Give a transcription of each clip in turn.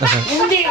Hindi.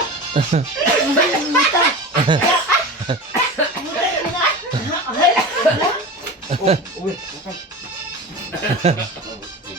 Uy.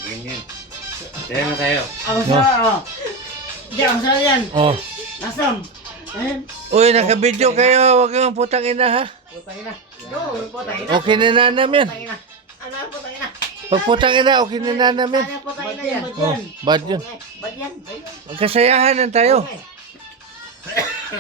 Ganyan. Tayo na tayo. Ang sarap. Diyan, ang sarap yan. Oh. Nasam. Uy, naka-video kayo. Huwag kang putang ina ha. Putang ina. No, putang ina. Okay na nanam yan. Putang ina. Ano ang putang ina? Pag putang ina, okay na nanam yan. Ano ang putang ina yan? Oh, bad yun. Bad yan. Magkasayahan tayo.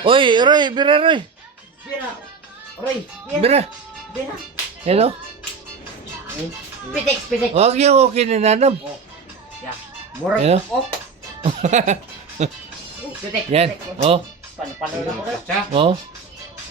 Uy, Roy, bira Roy. Bira. Roy. Bira. Bira. Hello? Pitik, pitik. Huwag yung okay na nanam. Ya. Murag. Hello? Oh. Pitik. Yan. Oh. Paano na mo ka? Cha. Oh.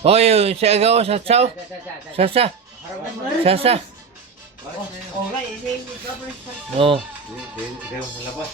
Oh, yung sa agaw, sa sao. Sasa. Sasa. Oh, right. Oh. Hindi mo sa labas.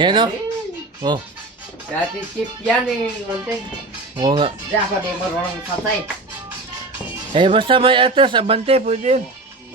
Yan o. Oh. Dati chip yan eh, Monte. Oo nga. Di ako di marunong patay. Eh, basta may atras, abante, pwede yun.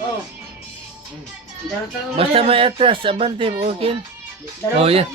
Oh. Basta may atras, abante, okay. Oh, yan.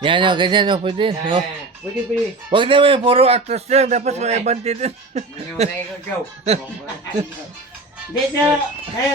Yan o, ganyan o, pwede yun. Oh. Pwede, pwede. Huwag na may puro atras lang, dapat may abante din. Hindi mo na ikaw. Dito, kaya.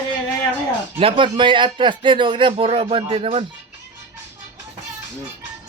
Dapat may atras din, huwag na, puro abante naman.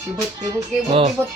Kibot. Oh. Lubot.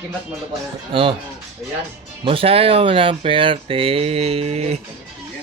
Kibat mo lubot. Oh. Ayan. Masayo mo ng perte.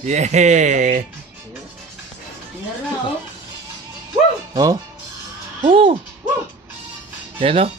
Yeah. Tingnan na, oh. Oh. Woo. Yan o.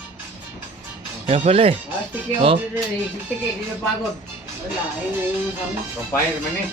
Yan pala eh. Tiki, Oh. Tiki, di na pagod. Wala, ayun yung kami. Vampire man eh.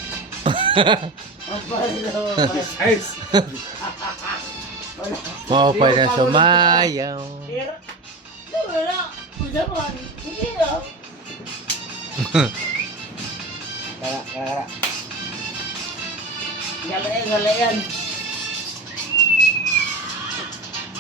Ayos. Maupay na sumayaw. Pero, wala. Usapan. Hindi na. Kara. Galayan.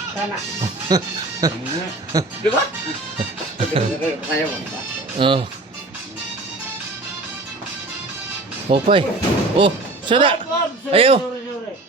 Sana. Di ba? Kaya mo. Oh. Upay. Oh, sada. Ayaw.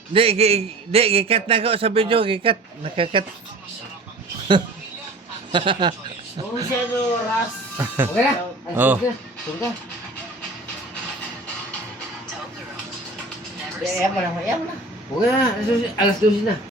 Di, gikat na ako sa video, gikat. Nakakat. Masyado ras. Okay na? Oh. Tungka. Ayaw mo na. Okay na. Alas 12 na.